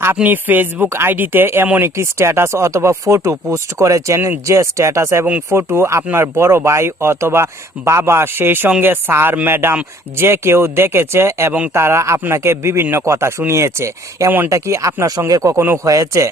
আপনি ফেসবুক আইডিতে এমন একটি স্ট্যাটাস অথবা ফটো পোস্ট করেছেন যে স্ট্যাটাস এবং ফটো আপনার বড় ভাই অথবা বাবা সেই সঙ্গে স্যার ম্যাডাম যে কেউ দেখেছে এবং তারা আপনাকে বিভিন্ন কথা শুনিয়েছে। এমনটা কি আপনার সঙ্গে কখনো হয়েছে?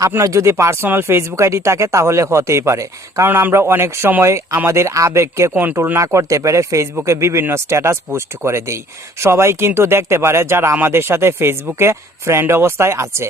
আপনার যদি পার্সোনাল ফেসবুক আইডি থাকে তাহলে হতেই পারে, কারণ আমরা অনেক সময় আমাদের আবেগকে কন্ট্রোল না করতে পেরে ফেসবুকে বিভিন্ন স্ট্যাটাস পোস্ট করে দিই। সবাই কিন্তু দেখতে পারে যারা আমাদের সাথে ফেসবুকে ফ্রেন্ড অবস্থায় আছে।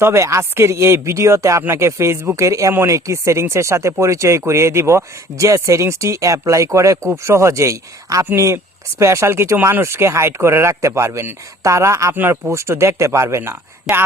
তবে আজকের এই ভিডিওতে আপনাকে ফেসবুকের এমন একটি সেটিংসের সাথে পরিচয় করিয়ে দিব যে সেটিংসটি অ্যাপ্লাই করে খুব সহজেই আপনি স্পেশাল কিছু মানুষকে হাইড করে রাখতে পারবেন, তারা আপনার পোস্ট দেখতে পারবে না।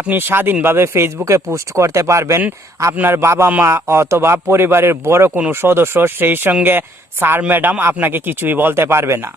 আপনি স্বাধীনভাবে ফেসবুকে পোস্ট করতে পারবেন। আপনার বাবা মা অথবা পরিবারের বড় কোনো সদস্য সেই সঙ্গে স্যার ম্যাডাম আপনাকে কিছুই বলতে পারবে না।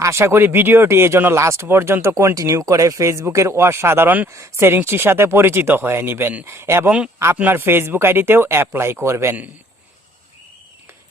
আশা করি ভিডিওটি এই জন্য লাস্ট পর্যন্ত কন্টিনিউ করে ফেসবুকের অসাধারণ সেটিংসটির সাথে পরিচিত হয়ে নেবেন এবং আপনার ফেসবুক আইডিতেও অ্যাপ্লাই করবেন।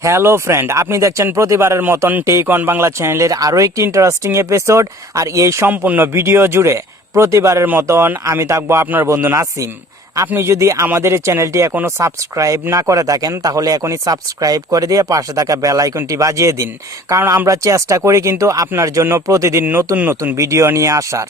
হ্যালো ফ্রেন্ড, আপনি দেখছেন প্রতিবারের মতন টেক অন বাংলা চ্যানেলের আরও একটি ইন্টারেস্টিং এপিসোড। আর এই সম্পূর্ণ ভিডিও জুড়ে প্রতিবারের মতন আমি থাকবো আপনার বন্ধু নাসিম। আপনি যদি আমাদের এই চ্যানেলটি এখনও সাবস্ক্রাইব না করে থাকেন তাহলে এখনই সাবস্ক্রাইব করে দিয়ে পাশে থাকা বেল আইকনটি বাজিয়ে দিন, কারণ আমরা চেষ্টা করি কিন্তু আপনার জন্য প্রতিদিন নতুন নতুন ভিডিও নিয়ে আসার।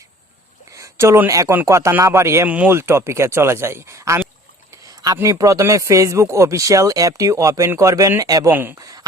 চলুন এখন কথা না বাড়িয়ে মূল টপিকে চলে যাই। আপনি প্রথমে ফেসবুক অফিসিয়াল অ্যাপটি ওপেন করবেন এবং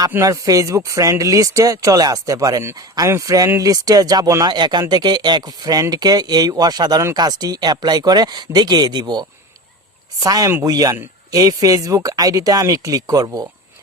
আপনার ফেসবুক ফ্রেন্ড লিস্টে চলে আসতে পারেন। আমি ফ্রেন্ড লিস্টে যাব না, এখান থেকে এক ফ্রেন্ডকে এই অসাধারণ কাজটি অ্যাপ্লাই করে দেখিয়ে দিব। সায়েম বুইয়ান এই ফেসবুক আইডিতে আমি ক্লিক করব।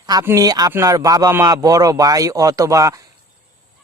আপনি আপনার বাবা মা, বড় ভাই অথবা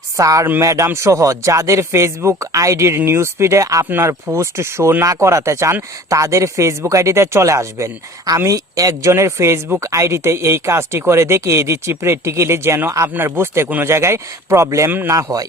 স্যার ম্যাডাম সহ যাদের ফেসবুক আইডির নিউজ ফিডে আপনার পোস্ট শো না করাতে চান তাদের ফেসবুক আইডিতে চলে আসবেন। আমি একজনের ফেসবুক আইডিতে এই কাজটি করে দেখিয়ে দিচ্ছি প্র্যাকটিক্যালি, যেন আপনার বুঝতে কোনো জায়গায় প্রবলেম না হয়।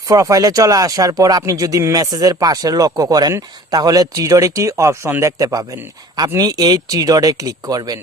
প্রোফাইলে চলে আসার পর আপনি যদি মেসেজের পাশে লক্ষ্য করেন তাহলে থ্রি ডট একটি অপশন দেখতে পাবেন। আপনি এই থ্রি ডটে ক্লিক করবেন।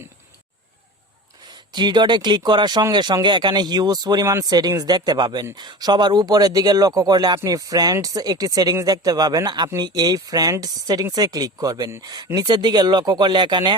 থ্রি ডটে ক্লিক করার সঙ্গে সঙ্গে এখানে হিউজ পরিমাণ সেটিংস দেখতে পাবেন। সবার উপরের দিকে লক্ষ্য করলে আপনি ফ্রেন্ডস একটি সেটিংস দেখতে পাবেন। আপনি এই ফ্রেন্ডস সেটিংসে ক্লিক করবেন। নিচের দিকে লক্ষ্য করলে এখানে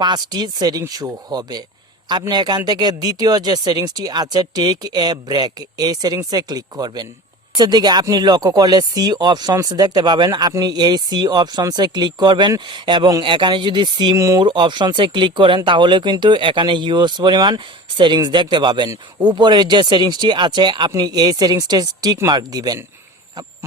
5টি সেটিংস শো হবে। আপনি এখান থেকে দ্বিতীয় যে সেটিংসটি আছে টেক এ ব্রেক, এই সেটিংসে ক্লিক করবেন। নিচের দিকে আপনি লক্ষ্য করলে সি অপশনস দেখতে পাবেন। আপনি এই সি অপশনসে ক্লিক করবেন এবং এখানে যদি সি মোর অপশনসে ক্লিক করেন তাহলে কিন্তু এখানে হিউজ পরিমাণ সেটিংস দেখতে পাবেন। উপরের যে সেটিংসটি আছে আপনি এই সেটিংসটি টিক মার্ক দিবেন।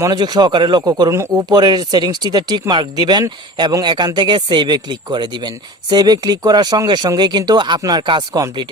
মনোযোগ সহকারে লক্ষ্য করুন, উপরের সেটিংসটিতে টিক মার্ক দিবেন এবং এখান থেকে সেভে ক্লিক করে দিবেন। সেভে ক্লিক করার সঙ্গে সঙ্গে কিন্তু আপনার কাজ কমপ্লিট।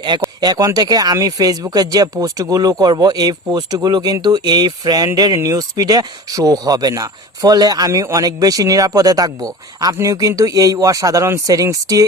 এখন থেকে আমি ফেসবুকে যে পোস্টগুলো করব এই পোস্টগুলো কিন্তু এই ফ্রেন্ডের নিউজ ফিডে শো হবে না, ফলে আমি অনেক বেশি নিরাপদে থাকব। আপনিও কিন্তু এই অসাধারণ সেটিংসটি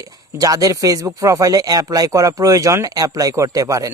যাদের ফেসবুক প্রোফাইলে অ্যাপ্লাই করা প্রয়োজন অ্যাপ্লাই করতে পারেন।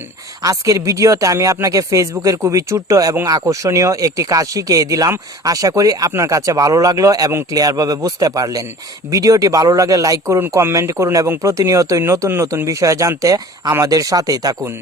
আজকের ভিডিওতে আমি আপনাকে ফেসবুকের খুবই ছোট্ট এবং আকর্ষণীয় একটি কাজ শিখিয়ে দিলাম। আশা করি আপনার কাছে ভালো লাগলো এবং ক্লিয়ারভাবে বুঝতে পারলেন। ভিডিওটি ভালো লাগলে লাইক করুন, কমেন্ট করুন এবং প্রতিনিয়তই নতুন নতুন বিষয়ে জানতে আমাদের সাথেই থাকুন।